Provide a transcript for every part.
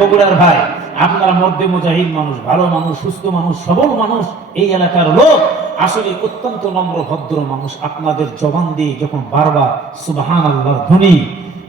বগুড়ার ভাই, আপনারা মধ্যে মুজাহিদ মানুষ, ভালো মানুষ, সুস্থ মানুষ, সবল মানুষ, এই এলাকার লোক আসলে অত্যন্ত নম্র ভদ্র মানুষ। আপনাদের জবান দিয়ে যখন বারবার সুবহানাল্লাহর ধ্বনি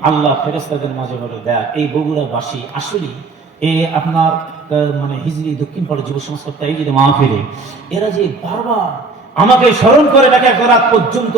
আল্লাহ ফেরেশতাদের মাঝে বলে দেয়, এই বগুড়াবাসী আসলে আপনার মানে হিজরি দক্ষিণ পাড়া যুব সংস্কার তাইজিদ মাহফিলে এরা যে বারবার আমাকে স্মরণ করে রাখে এক রাত পর্যন্ত,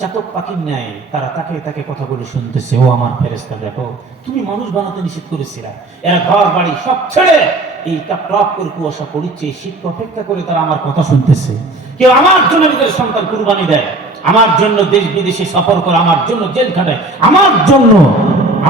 চাতক পাখির ন্যায় তারা তাকে তাকে কথা বলে শুনতেছে। ও আমার ফেরেশতা, দেখো তুমি মানুষ বানাতে নিষেধ করেছিলা, এরা ঘর বাড়ি সব ছেড়ে এই টপ করে কুয়াশা পড়িচ্ছে, শীত অপেক্ষা করে তারা আমার কথা শুনতেছে। কেউ আমার জন্য নিজের সন্তান কুরবানি দেয়, আমার জন্য দেশ বিদেশে সফর করে, আমার জন্য জেল খাটায়, আমার জন্য।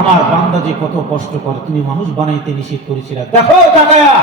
আমার বান্দা যে কত কষ্ট করে, তুমি মানুষ বানাইতে নিষেধ করেছিলে, দেখো তাকায়া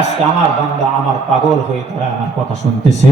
আজকে আমার বান্দা আমার পাগল হয়ে তারা আমার কথা শুনতেছে।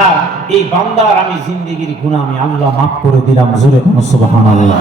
আর এই বান্দার আমি জিন্দেগির গুনাহ আমি আল্লাহ মাফ করে দিলাম। জোরে কোন সুবহানাল্লাহ,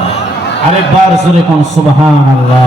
আরেকবার জোরে কোন সুবহানাল্লাহ।